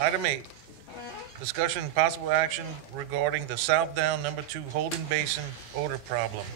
Item 8, discussion and possible action regarding the South Down Number 2 Holding Basin odor problem.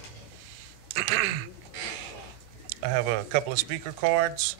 I have a couple of speaker cards.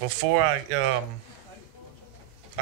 Before I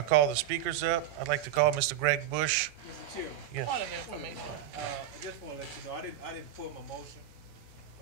call the speakers up, I'd like to call Mr. Greg Bush. Mr. Chairman, Yes. Point of information. I just want to let you know, I didn't pull my motion.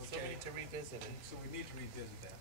So we Okay, need to revisit it. so we need to revisit that.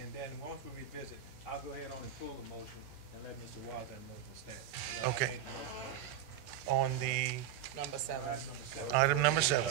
And then once we revisit, I'll go ahead on and pull the motion and let Mr. Wazan know to stand. Okay. On the Number 7. item number 7.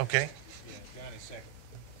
Okay, Yeah, Johnny second.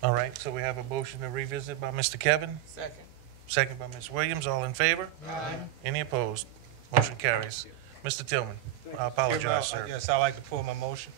all right, so we have a motion to revisit by Mr. Kevin, Second. second by Ms. Williams. All in favor? Aye. Any opposed? Motion carries. Mr. Tillman, I apologize, sir. Yes, I'd like to pull my motion.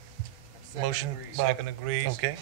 Motion by, Second agrees. okay,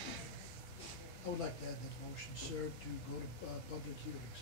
I would like to add that motion, sir, to go to public hearings.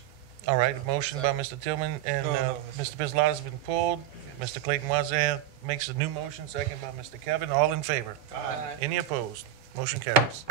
all right, motion by Mr. Tillman and No, Mr. Pizzolato has been pulled. Mr. Clayton Wazan makes a new motion, second by Mr. Kevin. All in favor? Aye. Any opposed? Motion carries.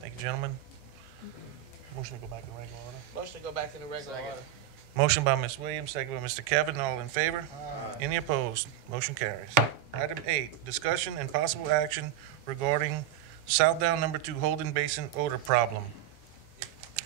Thank you, gentlemen. Motion to go back to regular order. Motion to go back in the regular order. Motion by Ms. Williams, second by Mr. Kevin. All in favor? Any opposed? Motion carries. Item 8, discussion and possible action regarding South Down Number 2 Holding Basin odor problem.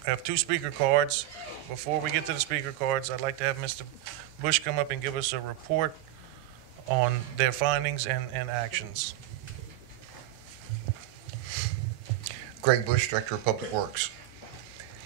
I have 2 speaker cards. Before we get to the speaker cards, I'd like to have Mr. Bush come up and give us a report on their findings and actions. Greg Bush, Director of Public Works.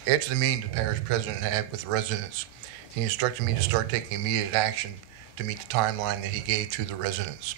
After the meeting the parish president had with the residents, he instructed me to start taking immediate action to meet the timeline that he gave to the residents.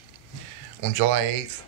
On July 8th,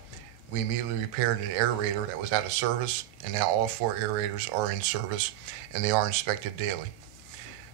we immediately repaired an aerator that was out of service, and now all 4 aerators are in service, and they are inspected daily.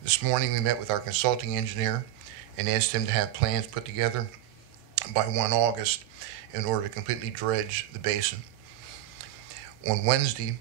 This morning, we met with our consulting engineer and asked him to have plans put together by 1 August in order to completely dredge the basin. On Wednesday,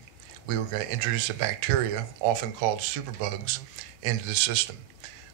we were going to introduce a bacteria, often called superbugs, into the system.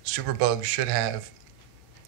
Superbugs should have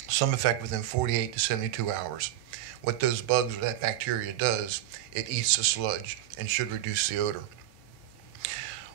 some effect within 48 to 72 hours. What those bugs or that bacteria does, it eats the sludge and should reduce the odor.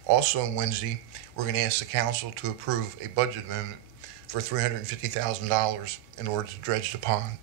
Also on Wednesday, we're going to ask the council to approve a budget amendment for $350,000 in order to dredge the pond.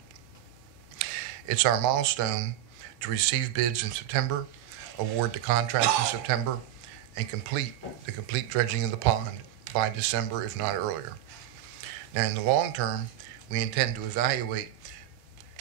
It's our milestone to receive bids in September, award the contract in September, and complete the complete dredging of the pond by December, if not earlier. Now, in the long term, we intend to evaluate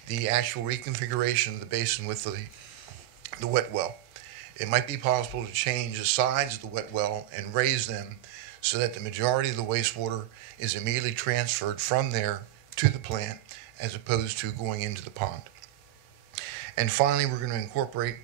the actual reconfiguration of the basin with the wet well. It might be possible to change the sides of the wet well and raise them so that the majority of the wastewater is immediately transferred from there to the plant as opposed to going into the pond. And finally, we're going to incorporate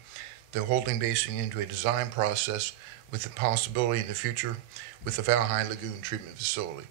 the holding basin into a design process with the possibility in the future with the Valhalla Lagoon treatment facility.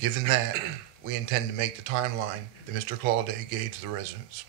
Given that, we intend to make the timeline that Mr. Claude gave to the residents.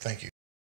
Thank you.